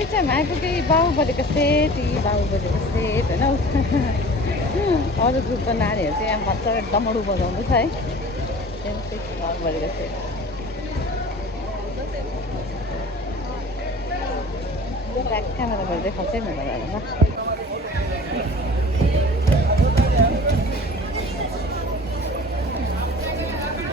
बिचमा आइपुगे बाहुबलीको set बाहुबलीको set होइन अरू ग्रुपको नानीहरू चाहिँ यहाँ मजाले डमरू बजाउँदैछ है बाहुबलीको सेट ब्याक क्यामेराबाट देखाउँछ है मेरो घरमा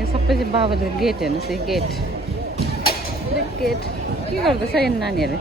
यो सबै चाहिँ बाबुले गेट हेर्नुहोस् यो गेट गेट के गर्दैछ यो नानीहरू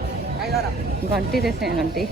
घन्टी रहेछ यहाँ घन्टी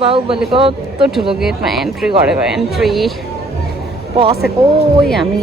बाहुबलीको कस्तो ठुलो गेटमा एन्ट्री गरेको एन्ट्री पसेको हामी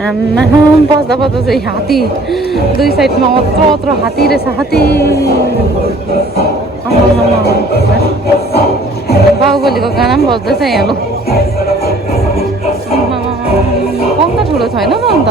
आमा पस्दा पस्दा चाहिँ हात्ती दुई साइडमा अत्रो अत्रो हात्ती रहेछ हात्ती बाहुबलीको गाना पनि बज्दैछ यहाँ लो कम त ठुलो छैन त अन्त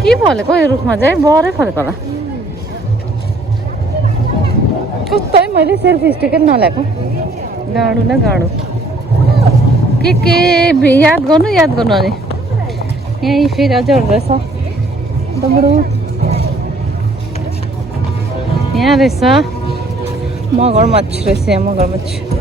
के फलेको यो रुखमा चाहिँ बरै फलेको होला कस्तै मैले सेल्फी स्टिकै नल्याएको गाडो न गाडो के याद गर्नु अनि यहीँ फेरि अझै रहेछ डमरू यहाँ रहेछ मगरमच्छ रहेछ यहाँ मगरमच्छ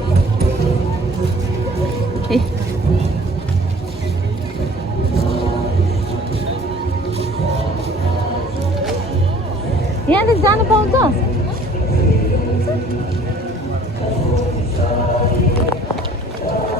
यहाँदेखि जानु पाउँछ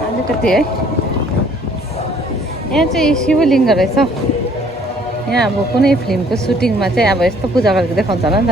अलिकति है यहाँ चाहिँ शिवलिङ्ग रहेछ यहाँ अब कुनै फिल्मको सुटिङमा चाहिँ अब यस्तो पूजा गरेको देखाउँछ होला नि त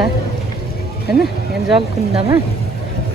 होइन यहाँ जलकुण्डमा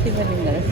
शिवलिङ्ग रहेछ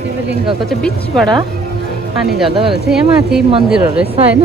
शिवलिङ्गको चाहिँ बिचबाट पानी झर्दा रहेछ यहाँ माथि मन्दिरहरू रहेछ होइन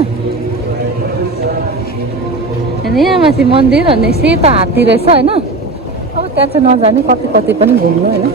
यहाँ माथि मन्दिर अनि सेतो हात्ती रहेछ होइन अब त्यहाँ चाहिँ नजाने कति कति पनि घुम्नु होइन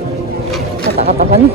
कता कता पनि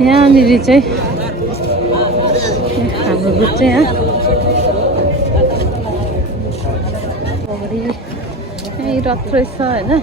यहाँनिर चाहिँ हाम्रो ग्रुप चाहिँ यहाँ यहीँ रथ रहेछ होइन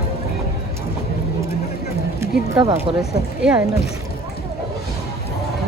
गिद्ध भएको रहेछ ए होइन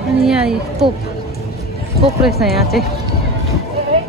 अनि यहाँ तोप रहेछ यहाँ चाहिँ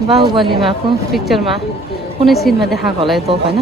बाहुबलीमा कुन पिक्चरमा कुनै सिनमा देखाएको होला यो तोप होइन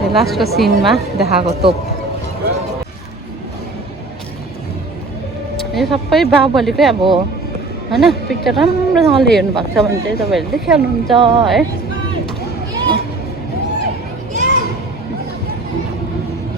यो लास्टको सिनमा देखाएको तोप यो सबै बाहुबलीकै अब होइन पिक्चर राम्रोसँगले हेर्नु भएको छ भने चाहिँ तपाईँहरूले देखिहाल्नुहुन्छ है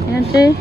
यहाँ चाहिँ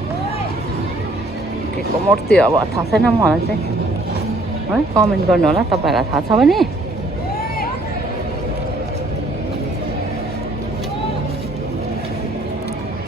के को मूर्ति अब थाहा छैन मलाई चाहिँ है कमेन्ट गर्नु होला तपाईँहरूलाई थाहा छ भने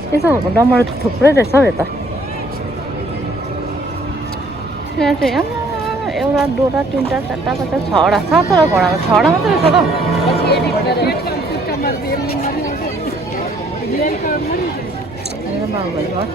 यस्तो खालको डमरू थुप्रै रहेछ हौ यता यहाँ चाहिँ एउटा दुईवटा तिनवटा चारवटा पाँचवटा छवटा सातवटा घोडाको छवटा मात्रै रहेछ त बाहुबली भयो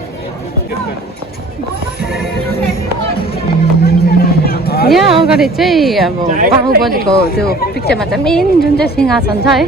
यहाँ अगाडि चाहिँ अब बाहुबलीको त्यो पिक्चरमा चाहिँ मेन जुन चाहिँ सिंहासन छ है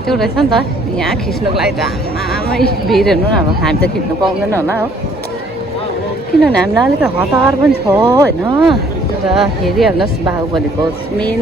त्यो रहेछ नि त यहाँ खिच्नुको लागि त आमै भिड हेर्नु न अब हामी त खिच्नु पाउँदैन होला हो किनभने हामीलाई अलिकति हतार पनि छ होइन र हेरिहाल्नुहोस् बाहुबलीको मेन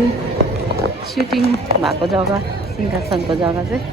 सुटिङ भएको जग्गा सिंहासनको जग्गा चाहिँ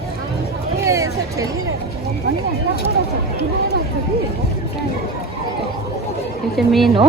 यो चाहिँ मेन हो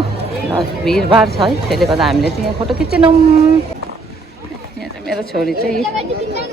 भिडभाड छ है त्यसले गर्दा हामीले चाहिँ यहाँ फोटो खिचेनौँ यहाँ चाहिँ मेरो छोरी चाहिँ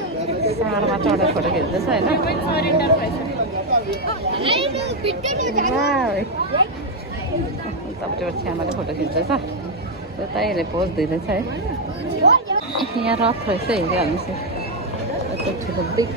सारमा चढेर फोटो खिच्दैछ होइन तपाईँबाट छ्यामाले फोटो खिच्दैछ यतै पोज दिँदैछ है यहाँ रथ रहेछ हेरिहाल्नुहोस् यस्तो ठुलो बिग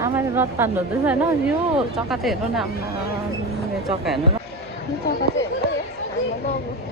आमाले रथ तान्नु हुँदैछ होइन यो चक्का चाहिँ हेर्नु न आमा यो चक्का हेर्नु न यो चक्का चाहिँ हेर्नु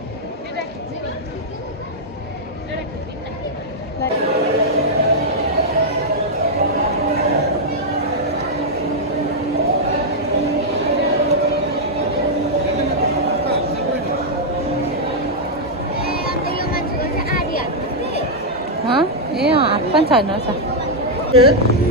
ए हात पनि छैन रहेछ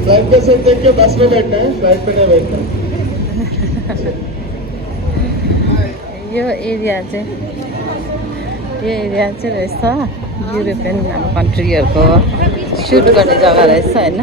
फ्लाइट का सेट देख के बस में बैठना है फ्लाइट पे नहीं बैठना यो एरिया चाहिँ रहेछ युरोपियन अब कन्ट्रीहरूको सुट गर्ने जग्गा रहेछ होइन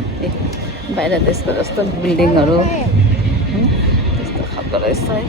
बाहिर देशको जस्तो बिल्डिङहरू त्यस्तो खालको रहेछ है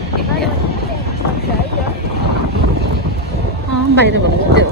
बाहिर भनेको त्यो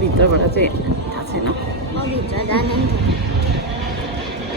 भित्रबाट चाहिँ थाहा छैन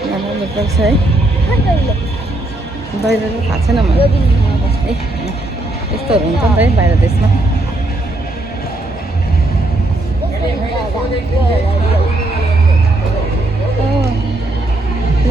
जानुपर्छ है बाहिर थाहा छैन मलाई यस्तोहरू हुन्छ नि त है बाहिर देशमा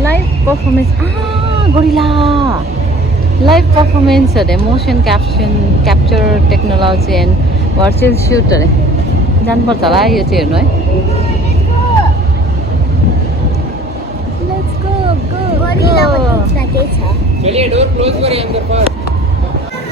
live performance gorilla live performance अरे motion capture technology and virtual suit अरे जानुपर्छ होला यो चाहिँ हेर्नु है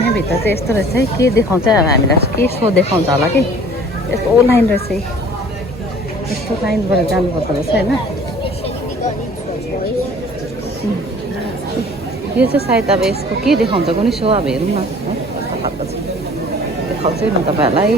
यहाँभित्र चाहिँ यस्तो रहेछ है के देखाउँछ अब हामीलाई के सो देखाउँछ होला कि यस्तो लाइन रहेछ है यस्तो लाइनबाट जानुपर्दो रहेछ होइन यो चाहिँ सायद अब यसको के देखाउँछ कुनै सो अब हेरौँ न है कस्तो खालको छ देखाउँछु म तपाईँहरूलाई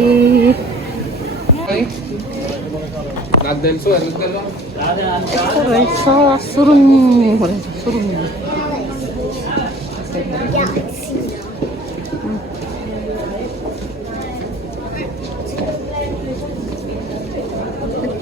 यस्तो रहेछ सुरुङ रहेछ सुरुङ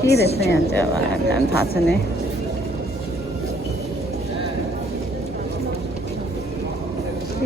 के रहेछ यहाँ चाहिँ अब जान थाहा छैन है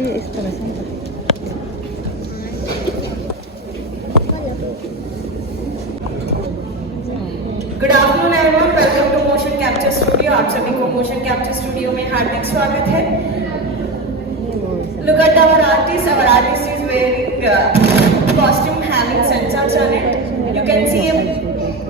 यस्तो रहेछ नि त good afternoon everyone welcome to motion capture studio आप सभी को मोशन कैप्चर स्टूडियो में हार्दिक स्वागत है look at our artist is wearing costume having sensors on it you can see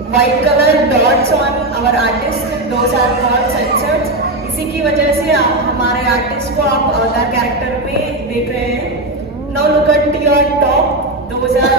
white color dots on our artist those are called sensors इसी की वजह से आप हमारे आर्टिस्ट को आप अदर कैरेक्टर में देख रहे हैं now look at your top those are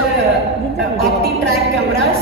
OptiTrack cameras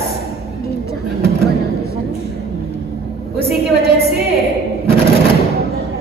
उसी की वजह से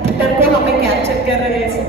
एक्टर को हमें कैप्चर कर रहे हैं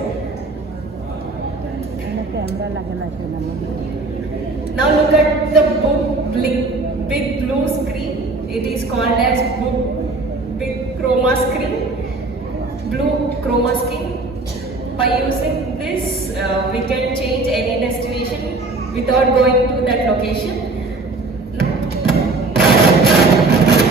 now look at the big blue screen it is called as big chroma screen blue chroma screen by using this we can change any destination without going to that location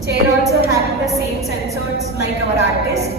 chair also having the same sensors like our artist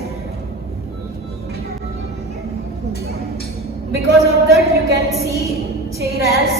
because of that you can see chair as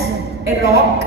a rock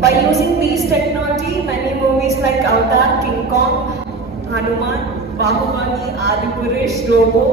by using these technology many movies like Avatar, King Kong, Hanuman, Bahubali, Adipurush, Robo,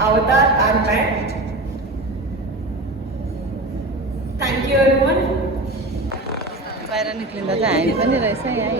Avatar are made. Thank you everyone. बाहिर निक्लिँदा चाहिँ हामी पनि रहेछ यहाँ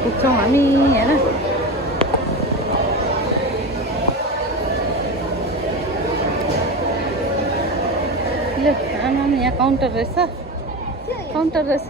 पुग्छौँ हामी होइन ल आमा यहाँ काउन्टर रहेछ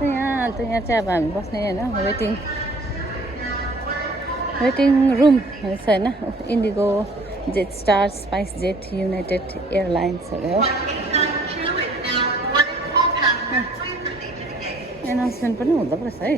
यहाँ अन्त यहाँ चाहिँ अब हामी बस्ने होइन वेटिङ रुम रहेछ होइन IndiGo Jetstar SpiceJet United एयरलाइन्सहरू हो एनाउन्समेन्ट पनि हुँदो रहेछ है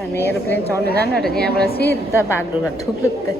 हामी एरोप्लेन चढ्नु जानु आँटेको यहाँबाट सिधा बागडोग्रा ठुक्लुक्कै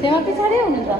त्यहाँ पछाडि हुनु त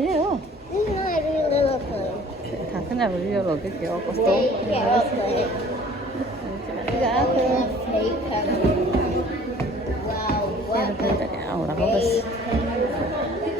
ए हो थाहा छैन अब रियल हो कि के हो कस्तो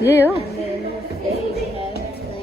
यही हो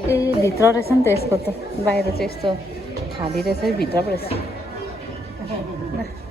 ए भित्र रहेछ नि त यसको त बाहिर चाहिँ यस्तो खाली रहेछ भित्र पो रहेछ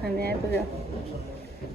हामी आइपुग्यो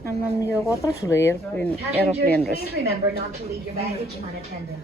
आमा यो कत्रो ठुलो एरोप्लेन रहेछ Please remember not to leave your baggage unattended.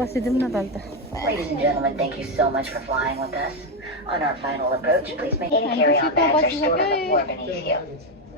बसिदिउँ न त अन्त Ladies and gentlemen, thank you so much for flying with us. On our final approach, please make any carry-on bags are stored on the floor beneath you.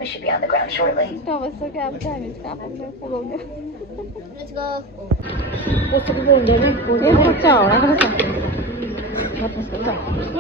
We should be on the ground shortly. बसिसक्यो अब चाहिँ हामी कहाँ पुगाउने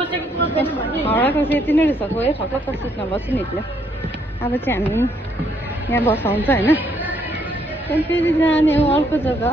हराएको चाहिँ यति नै रहेछ गयो ठक्क सिटमा बसी निक्ल्यो अब चाहिँ हामी यहाँ बसाउँछ होइन त्यहाँदेखि फेरि जाने हो अर्को जग्गा